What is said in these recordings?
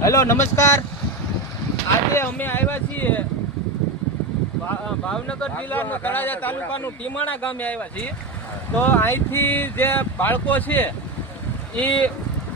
Hello નમસ્કાર। આજે અમે આવ્યા છીએ ભાવનગર જિલ્લાના તળાજા તાલુકાનું ટીમાણા ગામે આવ્યા છીએ। તો અહીંથી જે બાળકો છે એ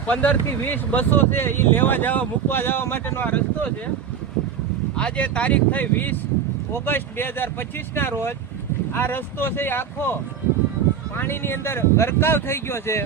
15 થી 20 બસો છે એ લેવા જવા મૂકવા જવા માટેનો આ રસ્તો છે। આજે તારીખ થઈ 20 ઓગસ્ટ 2025 ના રોજ આ રસ્તો છે આખો પાણીની અંદર ગરકાવ થઈ ગયો છે।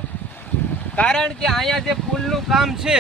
કારણ કે અહીંયા જે પુલનું કામ છે,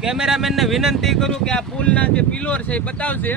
કેમેરામેનને વિનંતી કરું કે આ પુલના જે પિલોર છે એ બતાવશે।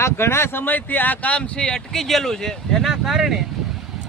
આ ઘણા સમયથી આ કામ છે અટકી ગયેલું છે, જેના કારણે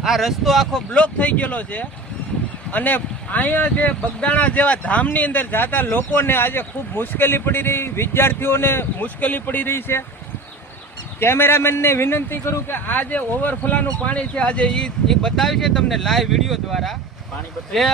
આ રસ્તો આખો બ્લોક થઈ ગયેલો છે અને અહીંયા જે બગદાણા જેવા ધામની અંદર જતા લોકોને આજે ખૂબ મુશ્કેલી પડી રહી, વિદ્યાર્થીઓને મુશ્કેલી પડી રહી છે। કેમેરામેનને વિનંતી કરું કે આ જે ઓવરફ્લોનું પાણી છે આજે એ બતાવ્યું છે તમને લાઈવ વિડીયો દ્વારા। જે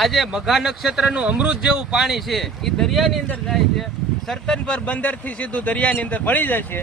આજે મઘા નક્ષત્રનું અમૃત જેવું પાણી છે એ દરિયાની અંદર જાય છે, સરતનપર બંદરથી સીધું દરિયાની અંદર ભળી જશે।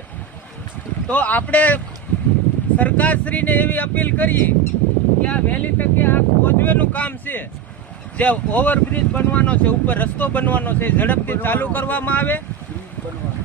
તો આપણે સરકારશ્રીને એવી અપીલ કરીએ કે આ વહેલી તકે આ કોઝવેનું કામ છે, જે ઓવરબ્રિજ બનવાનો છે, ઉપર રસ્તો બનવાનો છે, ઝડપથી ચાલુ કરવામાં આવે,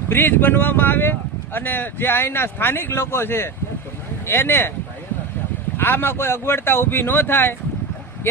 બ્રિજ બનવામાં આવે અને જે અહીંના સ્થાનિક લોકો છે એને આમાં કોઈ અગવડતા ઊભી ન થાય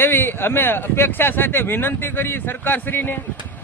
એવી અમે અપેક્ષા સાથે વિનંતી કરીએ સરકારશ્રીને।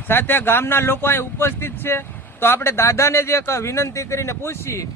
સાથે ગામના લોકો અહીં ઉપસ્થિત છે, તો આપણે દાદાને જે વિનંતી કરીને પૂછીએ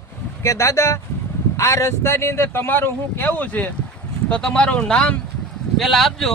કે દાદા આ રસ્તાની અંદર તમારું શું કહેવું છે? તો તમારું નામ પહેલાં આપજો।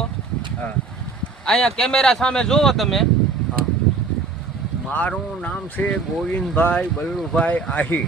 અહીંયા કેમેરા સામે જુઓ તમે। મારું નામ છે ગોવિંદભાઈ બલ્લુભાઈ આહિર,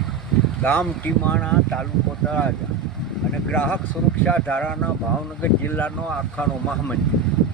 ગામ ટીમાણા, તાલુકો તળાજા અને ગ્રાહક સુરક્ષા ધારાના ભાવનગર જિલ્લાનો આખાનો મહામંત્રી।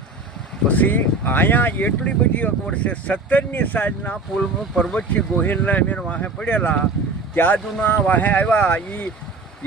પછી અહીંયા એટલી બધી અગવડ છે, 17ની સાઈડના પુલમાં પર્વતસિંહ ગોહિલના અમીર વાહે પડેલા ત્યાં જૂના વાહે આવ્યા, એ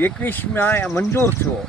21માં મંજૂર થયો,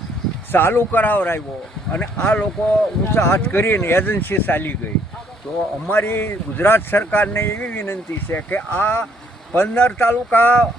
ચાલુ કરાવરાવ્યો અને આ લોકો ઊંચા હાથ કરીને એજન્સી ચાલી ગઈ। તો અમારી ગુજરાત સરકારને એવી વિનંતી છે કે આ 15 તાલુકા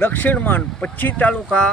દક્ષિણમાં, 25 તાલુકા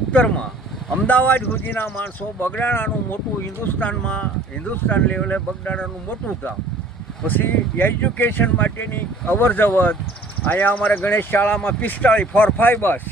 ઉત્તરમાં, અમદાવાદ સુધીના માણસો, બગદાણાનું મોટું હિન્દુસ્તાન લેવલે બગદાણાનું મોટું ગામ, પછી એજ્યુકેશન માટેની અવર જવર, અહીંયા અમારે ગણેશ શાળામાં 45 બસ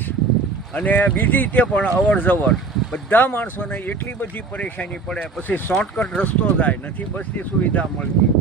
અને બીજી તે પણ અવર જવર, બધા માણસોને એટલી બધી પરેશાની પડે। પછી શોર્ટકટ રસ્તો જાય, નથી બસની સુવિધા મળતી।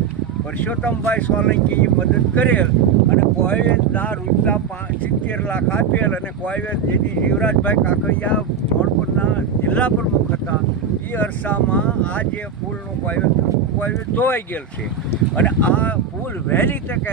પરસોત્તમભાઈ સોલંકી મદદ કરેલ અને કોયવેજના રૂપિયા 70 લાખ આપેલ અને કોયવેજ જેથી શિવરાજભાઈ કાકડિયા મોણપુરના જિલ્લા પ્રમુખ હતા, એ અરસામાં આ જે પુલનું કોયવેજ ધોવાઈ ગયેલ છે અને આ પુલ વહેલી તકે